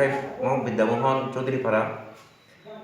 5 mau Bidamohon Chaudhry Para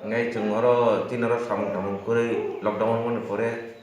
ngai chung oro tinoro samung kuri lockdown mon pore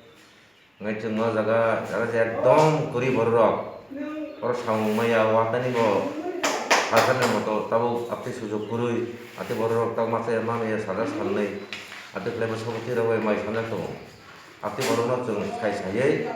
ngai chung no jaga ekdom kuri borok oro samung maya watani bo hasan moto tabu apti sujog kurui ati borok taw mase mame sada sanai ati plebo sobti rawe mai sana to ati borok no chung sai sai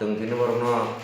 chung tini borok no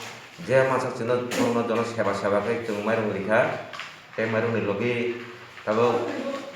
je masa chino no jono seba kai chung mairung rikha te mairung ni logi tabu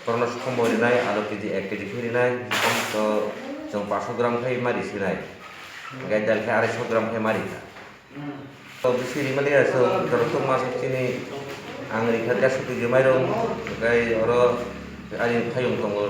korno sukombo rinai alo keji 1 keji rinai to chung 500 gram kai mari sinai gai dal kai 200 gram kai mari to bisi rimali aso dorong masuk sini angri khat gasu ke mairung gai oro ari khayung tongo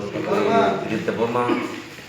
di teboma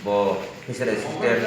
bo fisher assistant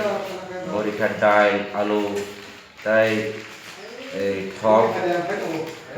bo rikhat dai alu dai thol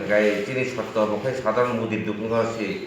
gai jinis patto bo kai sadharon mudir dukung si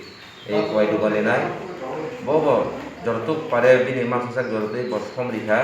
এই কয় দোকানে নাই বব যতটুক পারে বিনি মাছাক জরতে বসম রিখা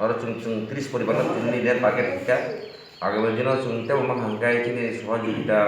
আর চুং 30 পরিবার চুংনি দের পাকেট রিখা আগামী দিন চুংতে মা হাঙ্গাই চিনি সহযোগিতা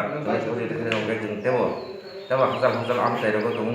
খানে অঙ্গাই চুংতে তাবা হাজার আমতাই রকম তুম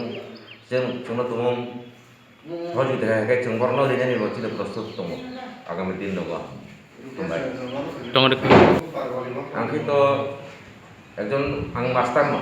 চুং তুম সহযোগিতা খাই চুং বর্ণ রিজানি বচিলে প্রস্তুত তুম আগামী দিন নবা তোমরা আংকি তো একজন আং মাস্টার ন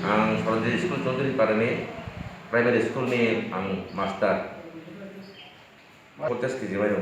ang Sarojini School Chaudhry Para ni primary school ni ang master 50 kg mairo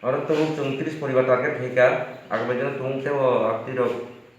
orang tu chung 30 poribar target hika agam jana tung teo akti ro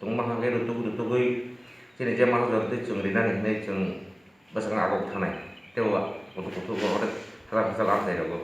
tung ma hangai rutu goi chini je ma jorte chung rina ni chung basang agok thanai teo kutu ore thara phasal am sai ro